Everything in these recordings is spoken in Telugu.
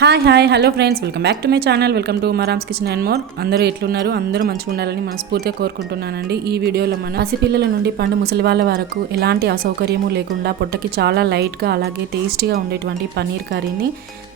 Hi hello friends, welcome back to my channel. Welcome to Umaram's kitchen and more. అందరూ ఎట్లున్నారు? అందరూ మంచిగా ఉండాలని మనస్ఫూర్తిగా కోరుకుంటున్నానండి. ఈ వీడియోలో మనం పసిపిల్లల నుండి పండు ముసలి వాళ్ళ వరకు ఎలాంటి అసౌకర్యము లేకుండా పొట్టకి చాలా లైట్గా అలాగే టేస్టీగా ఉండేటువంటి పన్నీర్ కర్రీని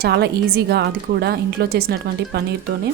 చాలా ఈజీగా, అది కూడా ఇంట్లో చేసినటువంటి పన్నీర్తోనే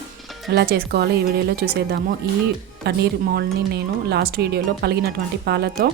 ఎలా చేసుకోవాలో ఈ వీడియోలో చూసేద్దాము. ఈ పన్నీర్ మౌల్డ్ని నేను లాస్ట్ వీడియోలో పలిగినటువంటి పాలతో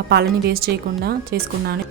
ఆ పాలని వేస్ట్ చేయకుండా చేసుకున్నాను.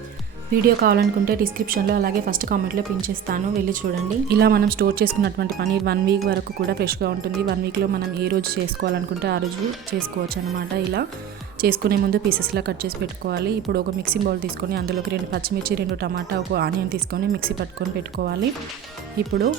వీడియో కావాలనుకుంటే డిస్క్రిప్షన్లో అలాగే ఫస్ట్ కామెంట్లో పిన్ చేస్తాను, వెళ్ళి చూడండి. ఇలా మనం స్టోర్ చేసుకున్నటువంటి పన్నీర్ 1 వీక్ వరకు కూడా ఫ్రెష్గా ఉంటుంది. 1 వీక్లో మనం ఏ రోజు చేసుకోవాలనుకుంటే ఆ రోజు చేసుకోవచ్చు అనమాట. ఇలా చేసుకునే ముందు పీసెస్లా కట్ చేసి పెట్టుకోవాలి. ఇప్పుడు ఒక మిక్సీ బౌల్ తీసుకొని అందులోకి 2 పచ్చిమిర్చి, 2 టమాటా, ఒక ఆనియన్ తీసుకొని మిక్సీ పట్టుకొని పెట్టుకోవాలి. ఇప్పుడు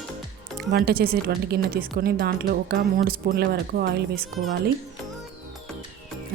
వంట చేసేటువంటి గిన్నె తీసుకొని దాంట్లో ఒక 3 స్పూన్ల వరకు ఆయిల్ వేసుకోవాలి.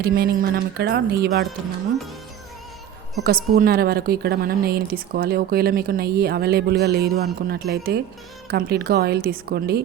రిమైనింగ్ మనం ఇక్కడ నెయ్యి వాడుతున్నాము. 1 స్పూన్నర వరకు ఇక్కడ మనం నెయ్యిని తీసుకోవాలి. ఒకవేళ మీకు నెయ్యి అవైలబుల్గా లేదు అనుకున్నట్లయితే కంప్లీట్గా ఆయిల్ తీసుకోండి.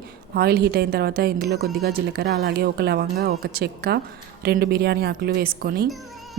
ఆయిల్ హీట్ అయిన తర్వాత ఇందులో కొద్దిగా జీలకర్ర, అలాగే 1 లవంగా, 1 చెక్క, 2 బిర్యానీ ఆకులు వేసుకొని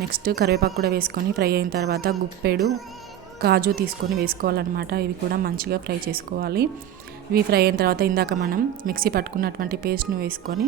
నెక్స్ట్ కరివేపాకు కూడా వేసుకొని ఫ్రై అయిన తర్వాత గుప్పెడు కాజు తీసుకొని వేసుకోవాలన్నమాట. ఇవి కూడా మంచిగా ఫ్రై చేసుకోవాలి. ఇవి ఫ్రై అయిన తర్వాత ఇందాక మనం మిక్సీ పట్టుకున్నటువంటి పేస్ట్ను వేసుకొని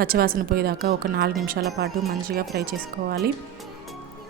పచ్చివాసన పోయేదాకా ఒక 4 నిమిషాల పాటు మంచిగా ఫ్రై చేసుకోవాలి.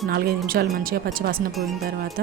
4-5 నిమిషాలు మంచిగా పచ్చివాసన పోయిన తర్వాత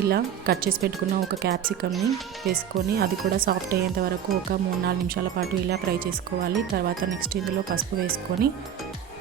ఇలా కట్ చేసి పెట్టుకున్న ఒక క్యాప్సికమ్ని వేసుకొని అది కూడా సాఫ్ట్ అయ్యేంత వరకు ఒక 3-4 నిమిషాల పాటు ఇలా ఫ్రై చేసుకోవాలి. తర్వాత నెక్స్ట్ ఇందులో పసుపు వేసుకొని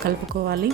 కలుపుకోవాలి.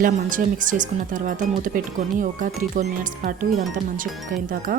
ఇలా మంచిగా మిక్స్ చేసుకున్న తర్వాత మూత పెట్టుకొని ఒక 3-4 మినిట్స్ పాటు ఇదంతా మంచిగా కుక్ అయిన దాకా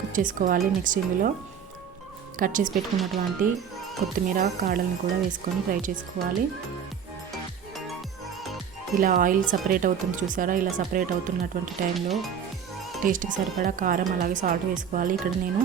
కుక్ చేసుకోవాలి. నెక్స్ట్ ఇందులో కట్ చేసి పెట్టుకున్నటువంటి కొత్తిమీర కాడలను కూడా వేసుకొని ఫ్రై చేసుకోవాలి. ఇలా ఆయిల్ సపరేట్ అవుతుంది చూసారా? ఇలా సపరేట్ అవుతున్నటువంటి టైంలో టేస్ట్కి సరిపడా కారం అలాగే సాల్ట్ వేసుకోవాలి. ఇక్కడ నేను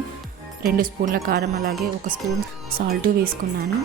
2 స్పూన్ల కారం అలాగే 1 స్పూన్ సాల్ట్ వేసుకున్నాను.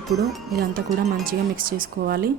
ఇప్పుడు ఇదంతా కూడా మంచిగా మిక్స్ చేసుకోవాలి.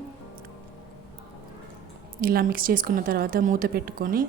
ఇలా మిక్స్ చేసుకున్న తర్వాత మూత పెట్టుకొని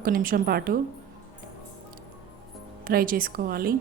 1 నిమిషం పాటు ఫ్రై చేసుకోవాలి.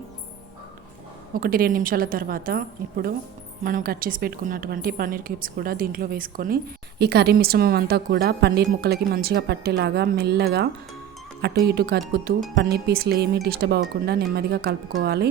1-2 నిమిషాల తర్వాత ఇప్పుడు మనం కట్ చేసి పెట్టుకున్నటువంటి పన్నీర్ క్యూబ్స్ కూడా దీంట్లో వేసుకొని ఈ కర్రీ మిశ్రమం అంతా కూడా పన్నీర్ ముక్కలకి మంచిగా పట్టేలాగా మెల్లగా అటు ఇటు కదుపుతూ పన్నీర్ పీస్లు ఏమీ డిస్టర్బ్ అవ్వకుండా నెమ్మదిగా కలుపుకోవాలి.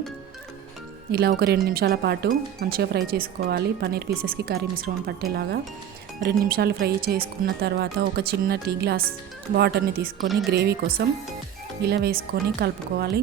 ఇలా ఒక 2 నిమిషాల పాటు మంచిగా ఫ్రై చేసుకోవాలి. పన్నీర్ పీసెస్కి కర్రీ మిశ్రమం పట్టేలాగా 2 నిమిషాలు ఫ్రై చేసుకున్న తర్వాత ఒక చిన్న టీ గ్లాస్ వాటర్ని తీసుకొని గ్రేవీ కోసం ఇలా వేసుకొని కలుపుకోవాలి.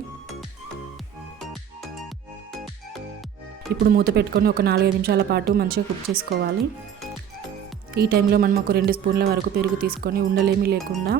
ఇప్పుడు మూత పెట్టుకొని ఒక 4-5 నిమిషాల పాటు మంచిగా కుక్ చేసుకోవాలి. ఈ టైంలో మనం ఒక 2 స్పూన్ల వరకు పెరుగు తీసుకొని ఉండలేమీ లేకుండా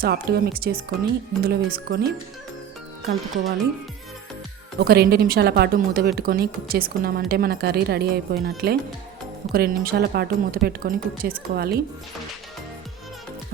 సాఫ్ట్గా మిక్స్ చేసుకొని ఇందులో వేసుకొని కలుపుకోవాలి. ఒక 2 నిమిషాల పాటు మూత పెట్టుకొని కుక్ చేసుకున్నామంటే మన కర్రీ రెడీ అయిపోయినట్లే. ఒక 2 నిమిషాల పాటు మూత పెట్టుకొని కుక్ చేసుకోవాలి.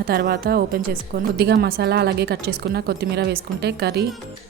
ఆ తర్వాత ఓపెన్ చేసుకొని కొద్దిగా మసాలా అలాగే కట్ చేసుకున్న కొత్తిమీర వేసుకుంటే కర్రీ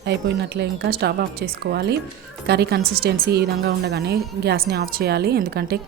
అయిపోయినట్లే. ఇంకా స్టవ్ ఆఫ్ చేసుకోవాలి. కర్రీ కన్సిస్టెన్సీ ఈ విధంగా ఉండగానే గ్యాస్ని ఆఫ్ చేయాలి. ఎందుకంటే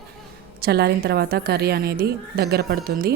చల్లారిన తర్వాత కర్రీ అనేది దగ్గర పడుతుంది,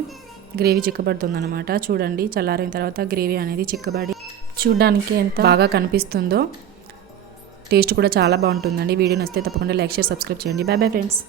గ్రేవీ చిక్కబడుతుంది అనమాట. చూడండి, చల్లారిన తర్వాత గ్రేవీ అనేది చిక్కబడి చూడడానికి ఎంత బాగా కనిపిస్తుందో. టేస్ట్ కూడా చాలా బాగుంటుందండి. వీడియో నచ్చితే తప్పకుండా లైక్, షేర్, సబ్స్క్రైబ్ చేయండి. Bye bye friends.